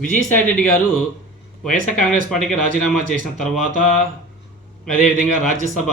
విజయసాయిరెడ్డి గారు వైఎస్ఆర్ కాంగ్రెస్ పార్టీకి రాజీనామా చేసిన తర్వాత, అదేవిధంగా రాజ్యసభ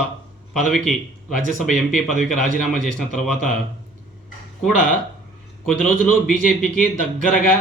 ఎంపీ పదవికి రాజీనామా చేసిన తర్వాత కూడా కొద్ది రోజులు బీజేపీకి దగ్గరగా,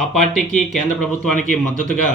ఆ పార్టీకి కేంద్ర ప్రభుత్వానికి మద్దతుగా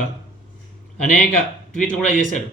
అనేక ట్వీట్లు కూడా చేశాడు.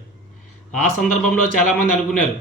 ఆ సందర్భంలో చాలామంది అనుకున్నారు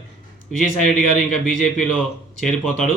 విజయసాయిరెడ్డి గారు ఇంకా బీజేపీలో చేరిపోతాడు,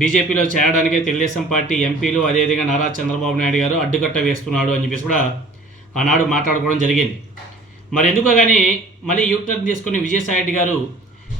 బీజేపీలో చేరడానికే తెలుగుదేశం పార్టీ ఎంపీలు అదేవిధంగా నారా చంద్రబాబు నాయుడు గారు అడ్డుకట్ట వేస్తున్నాడు అని చెప్పేసి కూడా ఆనాడు మాట్లాడుకోవడం జరిగింది. మరి ఎందుకో కానీ మళ్ళీ యూటర్న్ తీసుకుని విజయసాయిరెడ్డి గారు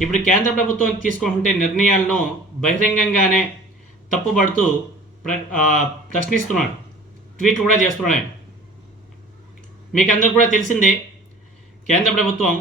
ఇప్పుడు కేంద్ర ప్రభుత్వం తీసుకుంటుంటే నిర్ణయాలను బహిరంగంగానే తప్పుపడుతూ ప్రశ్నిస్తున్నాడు, ట్వీట్లు కూడా చేస్తున్నాడు. మీకు అందరూ కూడా తెలిసిందే, కేంద్ర ప్రభుత్వం,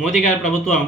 మోదీ గారి ప్రభుత్వం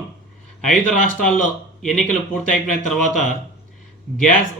5 రాష్ట్రాల్లో ఎన్నికలు పూర్తయిపోయిన తర్వాత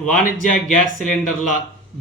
వాణిజ్య గ్యాస్ సిలిండర్ల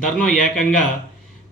ధరను ఏకంగా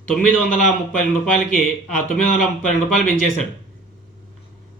932 రూపాయలకి, ఆ 932 రూపాయలు పెంచేశాడు.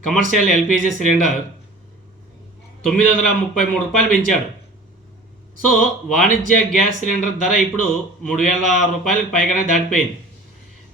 కమర్షియల్ ఎల్పిజి సిలిండర్ 933 రూపాయలు పెంచాడు. సో వాణిజ్య గ్యాస్ సిలిండర్ ధర ఇప్పుడు 3000 రూపాయలకు పైగానే దాటిపోయింది.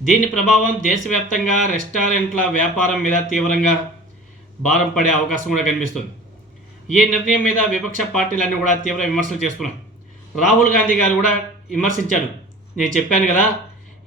దీని ప్రభావం దేశవ్యాప్తంగా రెస్టారెంట్ల వ్యాపారం మీద తీవ్రంగా భారం పడే అవకాశం కూడా కనిపిస్తుంది. ఈ నిర్ణయం మీద విపక్ష పార్టీలన్నీ కూడా తీవ్ర విమర్శలు చేస్తున్నాయి. రాహుల్ గాంధీ గారు కూడా విమర్శించాడు. నేను చెప్పాను కదా,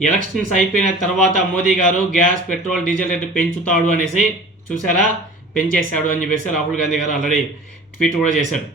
ఎలక్షన్స్ అయిపోయిన తర్వాత మోదీ గారు గ్యాస్, పెట్రోల్, డీజిల్ రేటు పెంచుతాడు అనేసి, చూసారా పెంచేశాడు అని చెప్పేసి రాహుల్ గాంధీ గారు ఆల్రెడీ ట్వీట్ కూడా చేశాడు.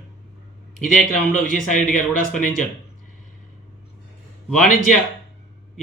ఇదే క్రమంలో విజయసాయిరెడ్డి గారు కూడా స్పందించారు. వాణిజ్య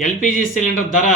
ఎల్పిజి సిలిండర్ ధర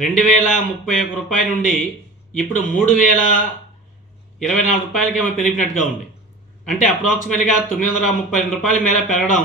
2031 రూపాయల నుండి ఇప్పుడు 3024 రూపాయలకేమో పెరిగినట్టుగా ఉంది. అంటే అప్రాక్సిమేట్గా 932 రూపాయల మేర పెరగడం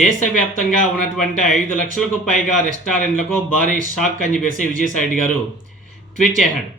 దేశవ్యాప్తంగా ఉన్నటువంటి 5 లక్షలకు పైగా రెస్టారెంట్లకు భారీ షాక్ అని చెప్పేసి విజయసాయిరెడ్డి గారు ట్వీట్ చేశాడు.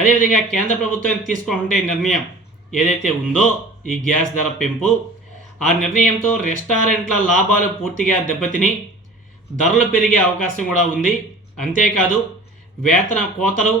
అదేవిధంగా కేంద్ర ప్రభుత్వం తీసుకుంటే నిర్ణయం ఏదైతే ఉందో ఈ గ్యాస్ ధర పెంపు, ఆ నిర్ణయంతో రెస్టారెంట్ల లాభాలు పూర్తిగా దెబ్బతిని ధరలు పెరిగే అవకాశం కూడా ఉంది. అంతేకాదు వేతన కోతలు,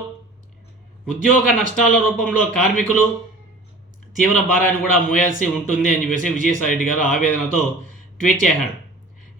ఉద్యోగ నష్టాల రూపంలో కార్మికులు తీవ్ర భారాన్ని కూడా మోయాల్సి ఉంటుంది అని చెప్పేసి విజయసాయిరెడ్డి గారు ఆవేదనతో ట్వీట్ చేశాడు.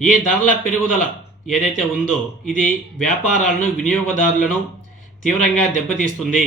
ఈ ధరల పెరుగుదల ఏదైతే ఉందో ఇది వ్యాపారాలను, వినియోగదారులను తీవ్రంగా దెబ్బతీస్తుంది.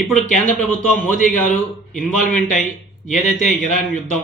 ఇప్పుడు కేంద్ర ప్రభుత్వం, మోదీ గారు ఇన్వాల్వ్మెంట్ అయ్యి ఏదైతే ఇరాన్ యుద్ధం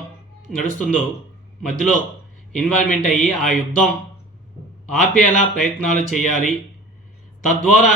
నడుస్తుందో మధ్యలో ఇన్వాల్వ్మెంట్ అయ్యి ఆ యుద్ధం ఆపేలా ప్రయత్నాలు చేయాలి. తద్వారా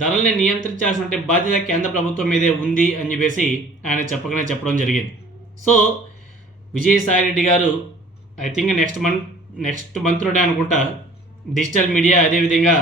ధరల్ని నియంత్రించాల్సిన బాధ్యత కేంద్ర ప్రభుత్వం మీదే ఉంది అని చెప్పేసి ఆయన చెప్పడం జరిగింది. సో విజయసాయిరెడ్డి గారు ఐ థింక్ నెక్స్ట్ మంత్లోనే అనుకుంటా డిజిటల్ మీడియా అదేవిధంగా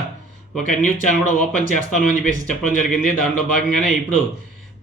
ఒక న్యూస్ ఛానల్ కూడా ఓపెన్ చేస్తాను అని చెప్పేసి చెప్పడం జరిగింది. దాంట్లో భాగంగానే ఇప్పుడు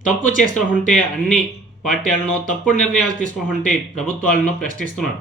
తప్పు చేస్తుంటే అన్ని పార్టీలను, తప్పుడు నిర్ణయాలు తీసుకుంటుంటే ప్రభుత్వాలను ప్రశ్నిస్తున్నాడు.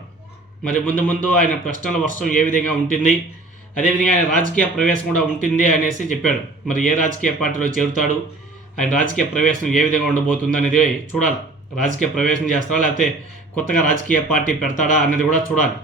మరి ముందు ఆయన ప్రశ్నల వర్షం ఏ విధంగా ఉంటుంది, అదేవిధంగా ఆయన రాజకీయ ప్రవేశం కూడా ఉంటుంది అనేసి చెప్పాడు. మరి ఏ రాజకీయ పార్టీలో చేరుతాడు, ఆయన రాజకీయ ప్రవేశం ఏ విధంగా ఉండబోతుంది అనేది చూడాలి. రాజకీయ ప్రవేశం చేస్తాడా లేకపోతే కొత్తగా రాజకీయ పార్టీ పెడతాడా అన్నది కూడా చూడాలి.